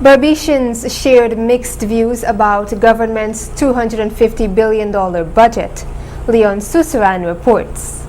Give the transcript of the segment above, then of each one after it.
Berbicians shared mixed views about government's $250 billion budget. Leon Susaran reports.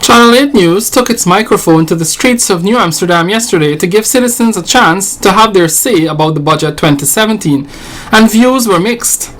Channel 8 News took its microphone to the streets of New Amsterdam yesterday to give citizens a chance to have their say about the budget 2017, and views were mixed.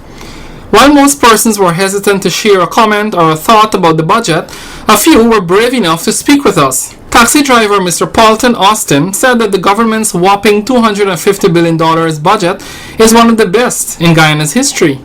While most persons were hesitant to share a comment or a thought about the budget, a few were brave enough to speak with us. Taxi driver Mr. Paulton Austin said that the government's whopping $250 billion budget is one of the best in Guyana's history.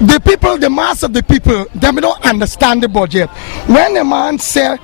The people, the mass of the people, they don't understand the budget. When a man say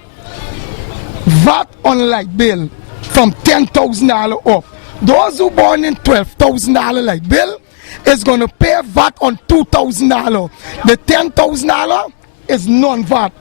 VAT on light bill from $10,000 up, those who born in $12,000 light bill is going to pay VAT on $2,000. The $10,000 is non-VAT.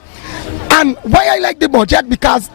And why I like the budget? Because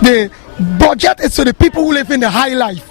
the budget is for the people who live in the high life.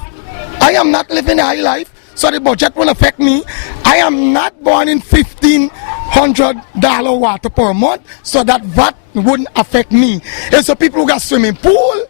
I am not living the high life, so the budget won't affect me. I am not born in $1,500 water per month, so that VAT wouldn't affect me. It's for people who got swimming pool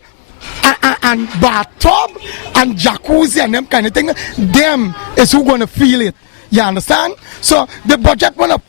and bathtub and jacuzzi and them kind of thing. Them is who gonna feel it. You understand? So the budget won't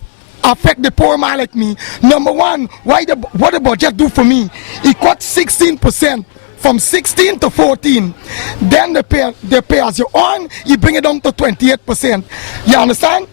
affect the poor man like me. Number one, what the budget do for me? It cut 16%. From 16 to 14, then they pay as you earn, you bring it down to 28%. You understand?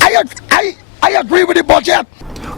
I agree with the budget.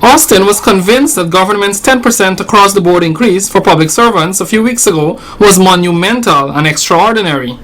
Austin was convinced that government's 10% across-the-board increase for public servants a few weeks ago was monumental and extraordinary.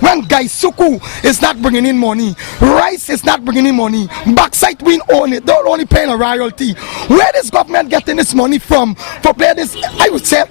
When Gaisuku is not bringing in money, rice is not bringing in money, backside we own it, they're only paying a royalty. Where is government getting this money from? For play this, I would say,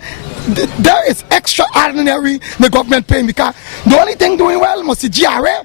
there is extraordinary the government paying, because the only thing doing well must be GRA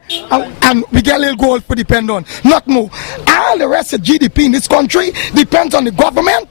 and we get a little gold for depend on, not more. All the rest of GDP in this country depends on the government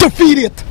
to feed it.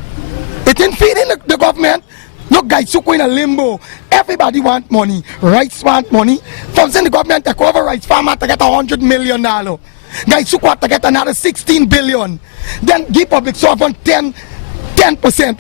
It ain't feeding the government. Look, guys, so in a limbo. Everybody want money. Rights want money. From the government take over rights farmer to get $100 million. Guys, so want to get another 16 billion. Then give public servant 10%.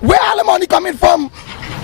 Where all the money coming from?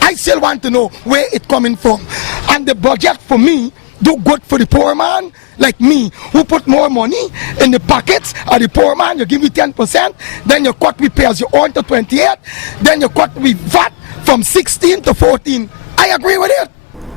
I still want to know where it coming from. And the budget for me do good for the poor man like me, who put more money in the pockets of the poor man. You give me 10%, then you cut me pay as you earn to 28, then you cut me VAT from 16 to 14. I agree with it.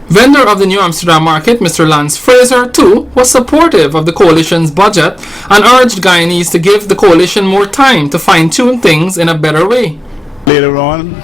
Vendor of the New Amsterdam market, Mr. Lance Fraser, too, was supportive of the coalition's budget and urged Guyanese to give the coalition more time to fine-tune things in a better way. Later on,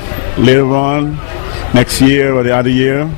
next year or the other year,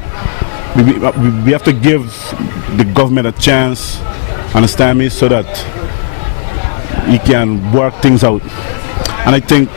we have to give the government a chance, understand me, so that he can work things out. And I think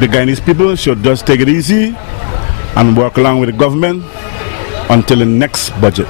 the Guyanese people should just take it easy and work along with the government until the next budget.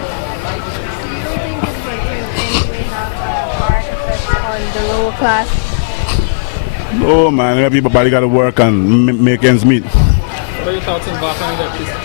Oh man, everybody got to work and make ends meet. What are your thoughts on water and electricity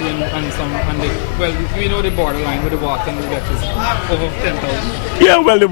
well, we know the borderline with the water and the electricity, over 10,000. Yeah, well, the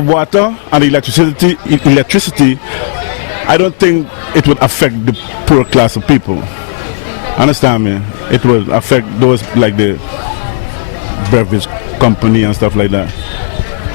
water and the electricity, I don't think it would affect the poor class of people. Understand me? It will affect those like the beverage company and stuff like that.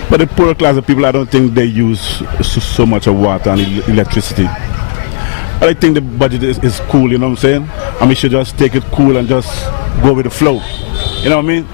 But the poor class of people, I don't think they use so much of water and electricity. But I think the budget is cool, you know what I'm saying? And we should just take it cool and just go with the flow. You know what I mean?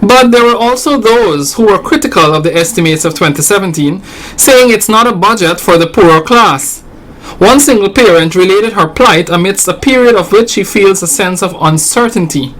But there were also those who were critical of the estimates of 2017, saying it's not a budget for the poorer class. One single parent related her plight amidst a period of which she feels a sense of uncertainty.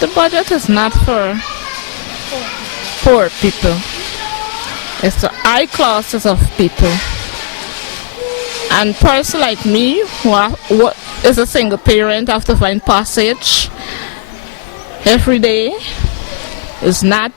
The budget is not for poor people. It's the high classes of people. And person like me, who is a single parent, have to find passage every day, is not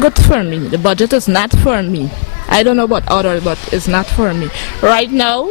good for me. The budget is not for me. I don't know about others, but it's not for me. Right now,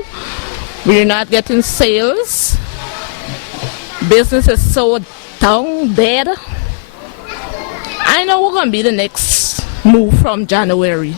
we're not getting sales. Business is so down, dead. I know we're going to be the next move from January.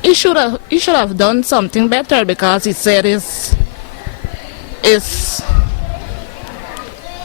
He should have done something better, because he said it's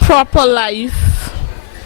proper life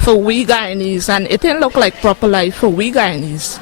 for we Guyanese, and it didn't look like proper life for we Guyanese.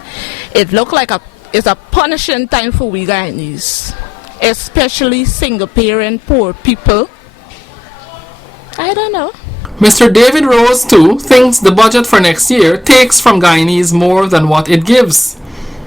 It looked like it's a punishing time for we Guyanese, especially single parent poor people. I don't know. Mr. David Rose, too, thinks the budget for next year takes from Guyanese more than what it gives.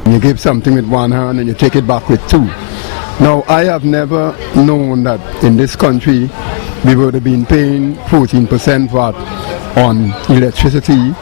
You give something with one hand and you take it back with two. Now, I have never known that in this country we would have been paying 14% VAT on electricity,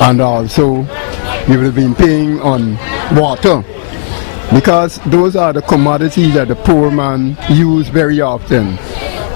and also we would have been paying on water, because those are the commodities that the poor man use very often.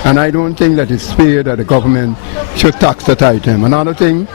And I don't think that it's fair that the government should tax that item. Another thing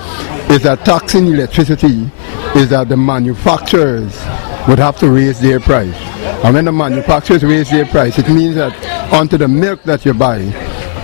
is that taxing electricity is that the manufacturers would have to raise their price. And when the manufacturers raise their price, it means that onto the milk that you buy,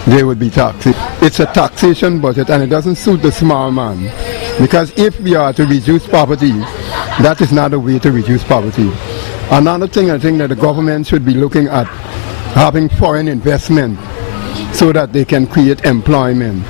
they would be taxed. It's a taxation budget, and it doesn't suit the small man. Because if we are to reduce poverty, that is not a way to reduce poverty. Another thing I think that the government should be looking at having foreign investment, so that they can create employment,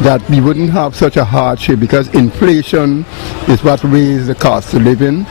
that we wouldn't have such a hardship, because inflation is what raises the cost of living,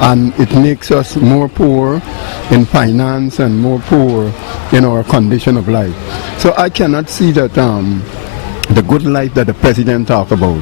and it makes us more poor in finance and more poor in our condition of life. So I cannot see that the good life that the president talked about,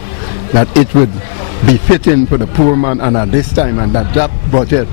that it would be fitting for the poor man and at this time, and that budget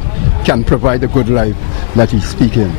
can provide the good life that he's speaking.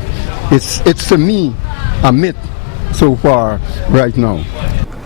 It's to me a myth so far right now.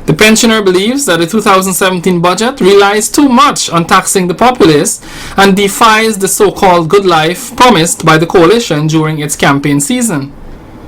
The pensioner believes that the 2017 budget relies too much on taxing the populace and defies the so-called good life promised by the coalition during its campaign season.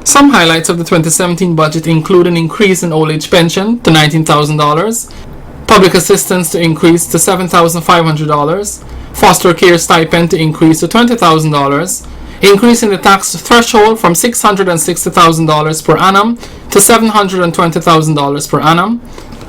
Some highlights of the 2017 budget include an increase in old age pension to $19,000, public assistance to increase to $7,500, foster care stipend to increase to $20,000, increasing the tax threshold from $660,000 per annum to $720,000 per annum,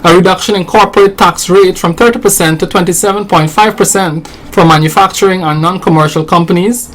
a reduction in corporate tax rate from 30% to 27.5% for manufacturing and non-commercial companies,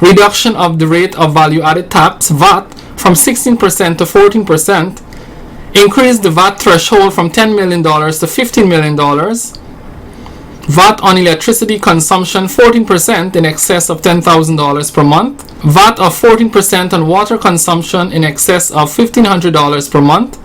reduction of the rate of value-added tax VAT from 16% to 14%, increase the VAT threshold from $10 million to $15 million, VAT on electricity consumption 14% in excess of $10,000 per month, VAT of 14% on water consumption in excess of $1,500 per month,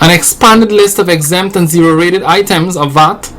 an expanded list of exempt and zero-rated items of VAT,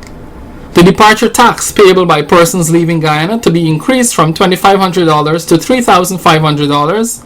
the departure tax payable by persons leaving Guyana to be increased from $2,500 to $3,500,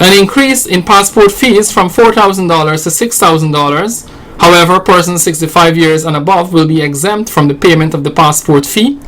an increase in passport fees from $4,000 to $6,000. However, persons 65 years and above will be exempt from the payment of the passport fee.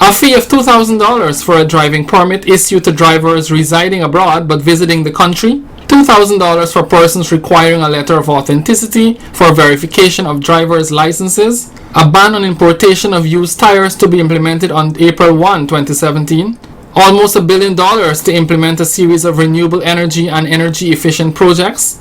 A fee of $2,000 for a driving permit issued to drivers residing abroad but visiting the country. $2,000 for persons requiring a letter of authenticity for verification of driver's licenses. A ban on importation of used tires to be implemented on April 1, 2017. Almost $1 billion to implement a series of renewable energy and energy efficient projects.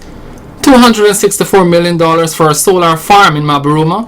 $264 million for a solar farm in Mabaruma,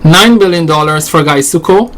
$9 billion for Gaisuko,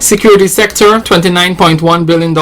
security sector $29.1 billion,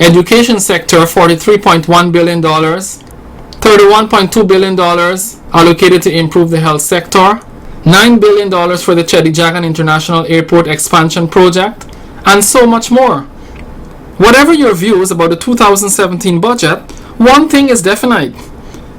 education sector $43.1 billion, $31.2 billion allocated to improve the health sector, $9 billion for the Chedijagan International Airport expansion project, and so much more. Whatever your views about the 2017 budget, one thing is definite.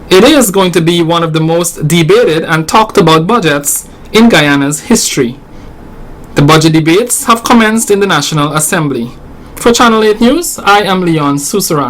It is going to be one of the most debated and talked about budgets in Guyana's history. The budget debates have commenced in the National Assembly. For Channel 8 News, I am Leon Susaran.